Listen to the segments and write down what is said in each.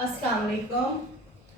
अस्सलाम वालेकुम।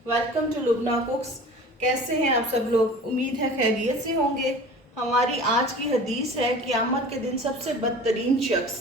Welcome to Lubna cooks. कैसे हैं आप सब लोग? उम्मीद है खैरियत से होंगे। हमारी आज की हदीस है क़यामत के दिन सबसे बदतरीन शख्स।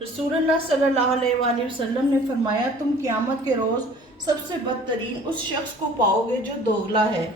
रसूलुल्लाह सल्लल्लाहु अलैहि वसल्लम ने फरमाया, तुम क़यामत के रोज़ सबसे बदतरीन उस शख्स को पाओगे जो दोगला है,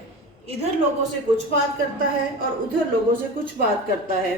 इधर लोगों से कुछ बात करता है और उधर लोगों से कुछ बात करता है।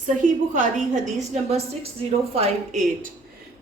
सही बुखारी हदीस नंबर 6058।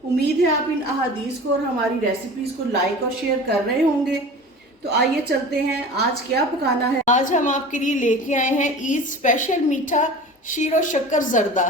उम्मीद है आप इन अहादीस को और हमारी रेसिपीज़ को लाइक और शेयर कर रहे होंगे। तो आइए चलते हैं, आज क्या पकाना है। आज हम आपके लिए लेके आए हैं ईद स्पेशल मीठा शीरो शक्कर जर्दा,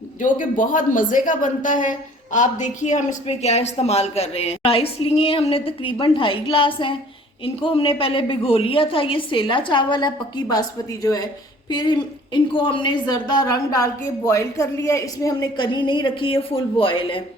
जो कि बहुत मज़े का बनता है। आप देखिए हम इसमें क्या इस्तेमाल कर रहे हैं। राइस लिए हमने तकरीबन 2.5 गिलास हैं। इनको हमने पहले भिगो लिया था। ये सेला चावल है, पक्की बासमती जो है। फिर इनको हमने जर्दा रंग डाल के बॉयल कर लिया। इसमें हमने कनी नहीं रखी है, फुल बॉयल है।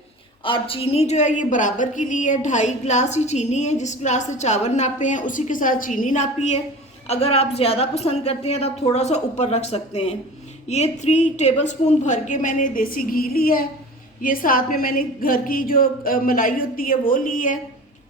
और चीनी जो है ये बराबर की ली है, 2.5 गिलास ही चीनी है। जिस गिलास से चावल नापे हैं उसी के साथ चीनी नापी है। अगर आप ज़्यादा पसंद करते हैं तो आप थोड़ा सा ऊपर रख सकते हैं। ये 3 टेबलस्पून भर के मैंने देसी घी लिया है। ये साथ में मैंने घर की जो मलाई होती है वो ली है।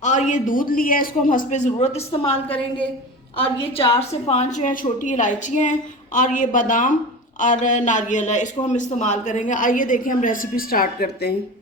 और ये दूध लिया है, इसको हम हस्बे ज़रूरत इस्तेमाल करेंगे। और ये 4 से 5 जो है छोटी इलायचियाँ हैं। और ये बादाम और नारियल है, इसको हम इस्तेमाल करेंगे। आइए देखें, हम रेसिपी स्टार्ट करते हैं।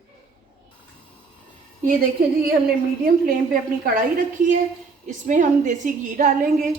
ये देखें जी, ये हमने मीडियम फ्लेम पे अपनी कढ़ाई रखी है। इसमें हम देसी घी डालेंगे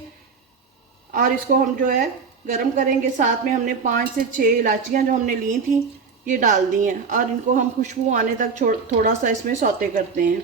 और इसको हम जो है गरम करेंगे। साथ में हमने 5 से 6 इलायचियाँ जो हमने ली थी ये डाल दी हैं और इनको हम खुशबू आने तक थोड़ा सा इसमें सौते करते हैं।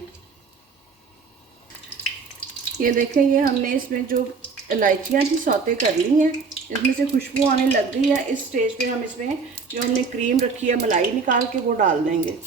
ये देखें, ये हमने इसमें जो इलायचियाँ थी सौते कर ली हैं, इसमें से खुशबू आने लग गई है। इस स्टेज पे हम इसमें जो हमने क्रीम रखी है मलाई निकाल के वो डाल देंगे।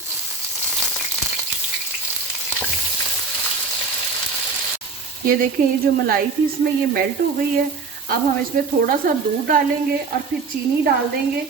ये देखें, ये जो मलाई थी इसमें ये मेल्ट हो गई है। अब हम इसमें थोड़ा सा दूध डालेंगे और फिर चीनी डाल देंगे।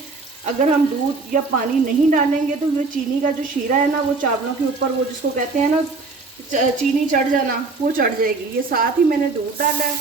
अगर हम दूध या पानी नहीं डालेंगे तो ये चीनी का जो शीरा है ना, वो चावलों के ऊपर वो जिसको कहते हैं ना चीनी चढ़ जाना, वो चढ़ जाएगी। ये साथ ही मैंने दूध डाला है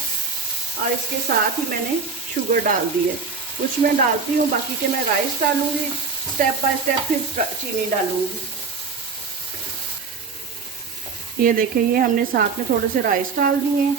और इसके साथ ही मैंने शुगर डाल दी है। कुछ मैं डालती हूँ, बाकी के मैं राइस डालूँगी स्टेप बाय स्टेप, फिर चीनी डालूँगी। ये देखें, ये हमने साथ में थोड़े से राइस डाल दिए हैं।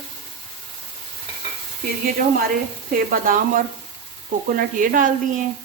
फिर ये जो हमारे थे बादाम और कोकोनट ये डाल दिए हैं।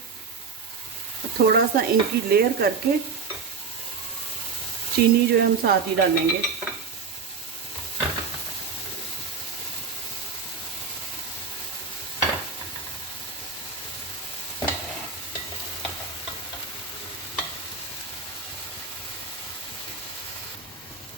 थोड़ा सा इनकी लेयर करके चीनी जो है हम साथ ही डालेंगे।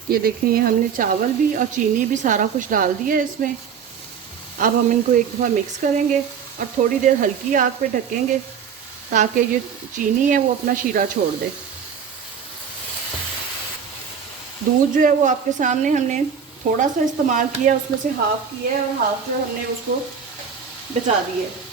ये देखें, ये हमने चावल भी और चीनी भी सारा कुछ डाल दिया है इसमें। अब हम इनको एक दफ़ा मिक्स करेंगे और थोड़ी देर हल्की आग पे ढकेंगे ताकि ये चीनी है वो अपना शीरा छोड़ दे। दूध जो है वो आपके सामने हमने थोड़ा सा इस्तेमाल किया, उसमें से हाफ़ किया है और हाफ़ जो हमने उसको बचा दिया है।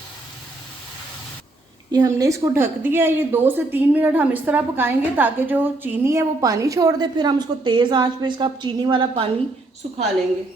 ये हमने इसको ढक दिया है। ये 2 से 3 मिनट हम इस तरह पकाएंगे ताकि जो चीनी है वो पानी छोड़ दे। फिर हम इसको तेज़ आंच पे इसका चीनी वाला पानी सुखा लेंगे।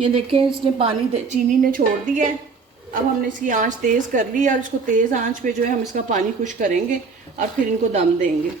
ये देखें, इसने पानी चीनी ने छोड़ दिया है। अब हमने इसकी आंच तेज़ कर ली है और इसको तेज़ आंच पे जो है हम इसका पानी खुश करेंगे और फिर इनको दम देंगे।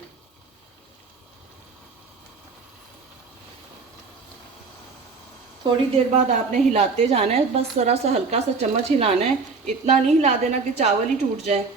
थोड़ी देर बाद आपने हिलाते जाना है, बस ज़रा सा हल्का सा चम्मच हिलाना है। इतना नहीं हिला देना कि चावल ही टूट जाए।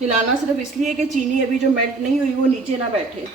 हिलाना सिर्फ इसलिए कि चीनी अभी जो मेल्ट नहीं हुई वो नीचे ना बैठे।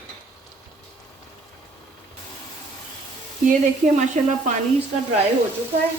ये देखिए, माशाल्लाह पानी इसका ड्राई हो चुका है।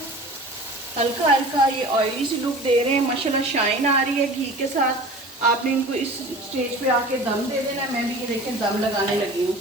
हल्का हल्का ये ऑयली सी लुक दे रहे हैं, माशाल्लाह शाइन आ रही है घी के साथ। आपने इनको इस स्टेज पे आके दम दे देना। मैं भी ये देखें दम लगाने लगी हूँ।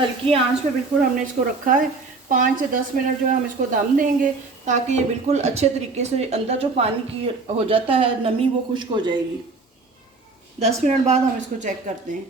हल्की आंच पे बिल्कुल हमने इसको रखा है। 5 से 10 मिनट जो है हम इसको दम देंगे ताकि ये बिल्कुल अच्छे तरीके से अंदर जो पानी की हो जाता है नमी वो खुश्क हो जाएगी। 10 मिनट बाद हम इसको चेक करते हैं।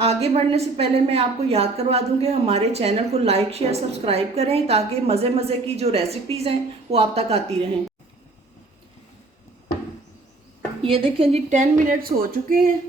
आगे बढ़ने से पहले मैं आपको याद करवा दूं कि हमारे चैनल को लाइक शेयर सब्सक्राइब करें ताकि मज़े मज़े की जो रेसिपीज़ हैं वो आप तक आती रहें। ये देखें जी, 10 मिनट्स हो चुके हैं।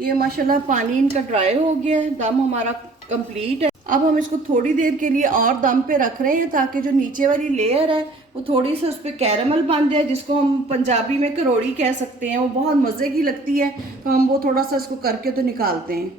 ये माशाल्लाह पानी इनका ड्राई हो गया है। दम हमारा कंप्लीट है। अब हम इसको थोड़ी देर के लिए और दम पे रख रहे हैं ताकि जो नीचे वाली लेयर है वो थोड़ी सी उस पर कैरमल बन जाए, जिसको हम पंजाबी में करोड़ी कह सकते हैं। वो बहुत मज़े की लगती है, तो हम वो थोड़ा सा इसको करके तो निकालते हैं।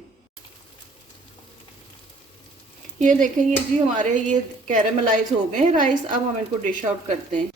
ये देखें, ये जी हमारे ये कैरेमलाइज हो गए हैं राइस। अब हम इनको डिश आउट करते हैं।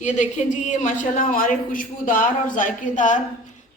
ये देखें जी, ये माशाल्लाह हमारे खुशबूदार और जायकेदार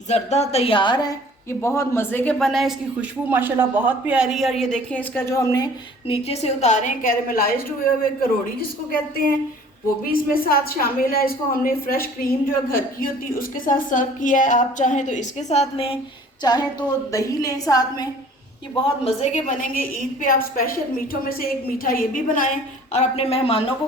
जर्दा तैयार है। ये बहुत मज़े के बना है, इसकी खुशबू माशाल्लाह बहुत प्यारी है। और ये देखें, इसका जो हमने नीचे से उतारे हैं कैरेमलाइज्ड हुए हुए करोड़ी जिसको कहते हैं, वो भी इसमें साथ शामिल है। इसको हमने फ्रेश क्रीम जो घर की होती है उसके साथ सर्व किया है। आप चाहें तो इसके साथ लें, चाहें तो दही लें साथ में। ये बहुत मज़े के बनेंगे। ईद पे आप स्पेशल मीठों में से एक मीठा ये भी बनाएं और अपने मेहमानों को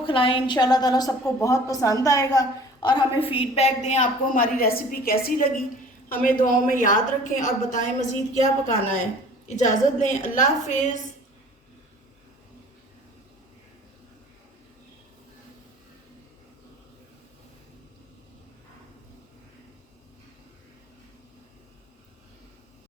खिलाएं। इंशाल्लाह ताला सबको बहुत पसंद आएगा। और हमें फीडबैक दें आपको हमारी रेसिपी कैसी लगी। हमें दुआओं में याद रखें और बताएं मज़ीद क्या पकाना है। इजाज़त दें, अल्लाह हाफिज़।